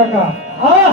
કાકા હા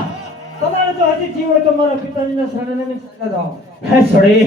તમારે જો હજી જીવ હોય તો મારા પિતાજીના શરણે જાઓ. હે છોડી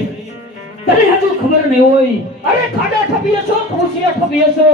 તને હજુ ખબર નહીં હોય. અરે ખાડા ઠપીએ છો ખુશિયા ઠપીએ છો.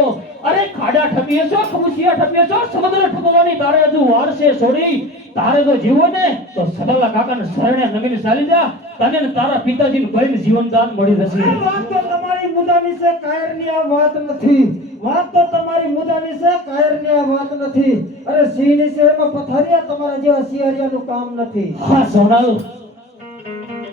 અરે ખાડા ઠપીએ છો ખુશિયા ઠપીએ છો. સમુદ્ર ઠપવાની તારે હજુ વાર છે છોડી. તારે જો જીવો ને તો સગલા કાકાને શરણે નગીને ચાલી જા. તને ને તારા પિતાજીને બળીને જીવનદાન મળી જશે. આ વાત તો તમારી મુદાની છે, કાયરની આ વાત નથી. વાત તો તમારી મુદાની છે, કાયરની આ વાત નથી. અરે સિંહની છે એમાં પથારિયા તમારા જેવા સિંહરિયાનું કામ નથી. હા સોનલ.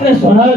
અરે સોનલ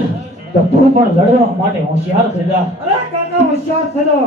તો તું પણ લડવા માટે હોશિયાર થઈ જા. અરે કાકા હોશિયાર થજો.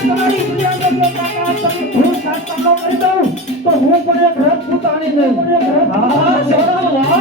તમારી દુનિયાનો જો કાકા તમે ભૂલ શાસ્ત્ર ન કરી દઉં તો હું પણ એક રાજપૂત આણી દઉં. હા સોનલ વાહ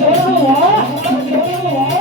સોનલ વાહ સોનલ વાહ.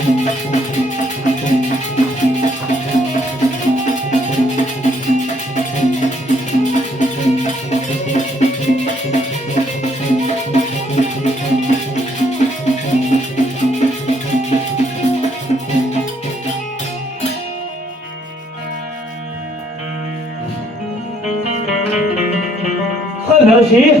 નરસિંહ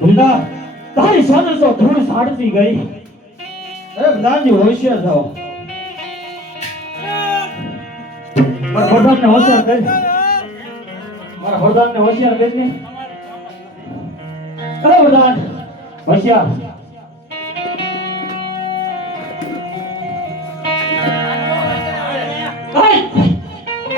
ભૂલા તારી સોનલ તો ધૂળ સાડતી ગઈ. અરે બધાજી હોશિયાર થાઓ. મારા પ્રધાનને હોશિયાર કરી. મારા પ્રધાનને હોશિયાર કરી. અરે પ્રધાન હોશિયાર.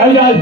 આવી જા.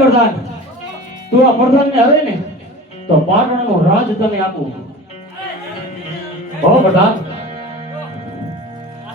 પ્રધાન તું આ પ્રધાન ને હરે ને તો પાટણ નું રાજ તને આપું. હો પ્રધાન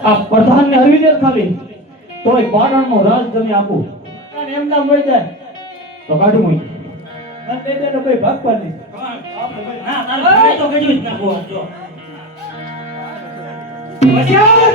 આ પ્રધાન ને હરવી દે ખાલી તો પાટણ નું રાજ તને આપું. એમ ના મળી જાય તો કાઢું હું અને તેનો કોઈ ભાગ પાડી. ના તારે તો કડ્યું જ નાખો. જો હોશિયાર.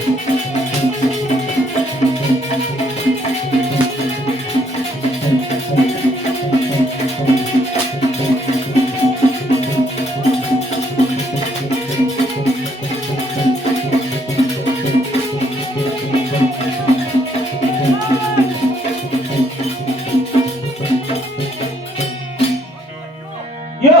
યો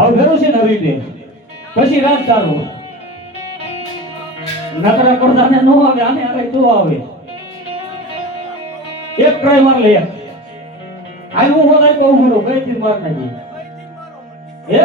આવ ભેરો છે ને રીતે પછી રાત ચાલુ નકરા કરદાને નો આવે આને આવે તો આવે. એક ટ્રાય માર લે. આઈ હું હોદાય કહું બોલો કઈ થી માર નાખી. હે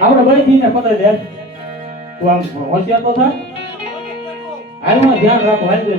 આપણે ભાઈ થી ને પતાઈ દે. તું આમ હોશિયાર તો થા. આઈ હું ધ્યાન રાખો. હાલ દે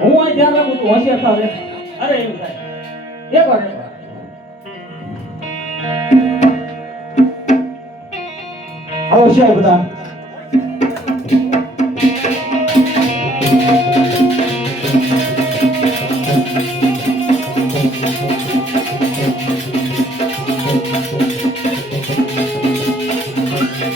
હું આ ધ્યાન રાખું તું હોશિયાર થા. અરે એમ થાય એક વાર હોશિયાર બધા.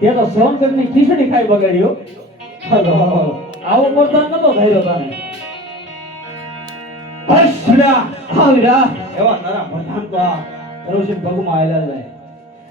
તે તો સોનગઢ ની ખીચડી ખાઈ બગાડ્યો. આવો પ્રધાન નતો થયો તને. હસડા હાવડા એવા તારા પ્રધાન તો આ રોશન ભગમાં આયેલા જાય.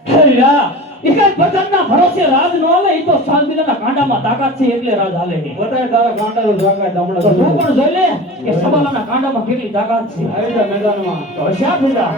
હલ્લા ઇકલ પ્રધાનના ભરોસે રાજ નો હાલે. ઈ તો શાંતિના કાંડામાં તાકાત છે એટલે રાજ હાલે છે. બતાય તારા કાંટાનો જાગાય દમણો. તો તું પણ જોઈ લે કે સબાલાના કાંડામાં કેટલી તાકાત છે. આવી જા મેદાનમાં. તો હોશિયાર થા.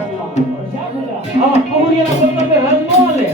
હોશિયાર થા. આવા કૌરિયાના સત્તર રાજ નો હાલે.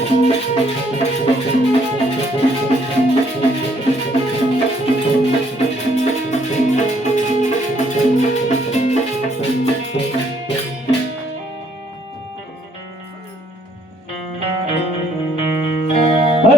હે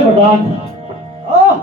પ્રધાન, આ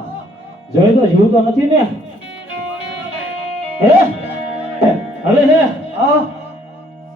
જોઈ તો જીવ તો નથી ને? હે હવે હે આ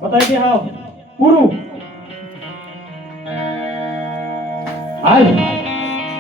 બતાવી દે હાવ પૂરું. હાલ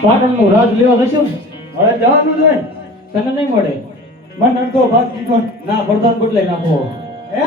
પાટણનું રાજ લેવા જશું ને? હવે જવાનું જોઈએ. તને નહીં મળે. મને અડધો ભાગ દીધો. ના પ્રધાન બદલાઈ નાખો. હે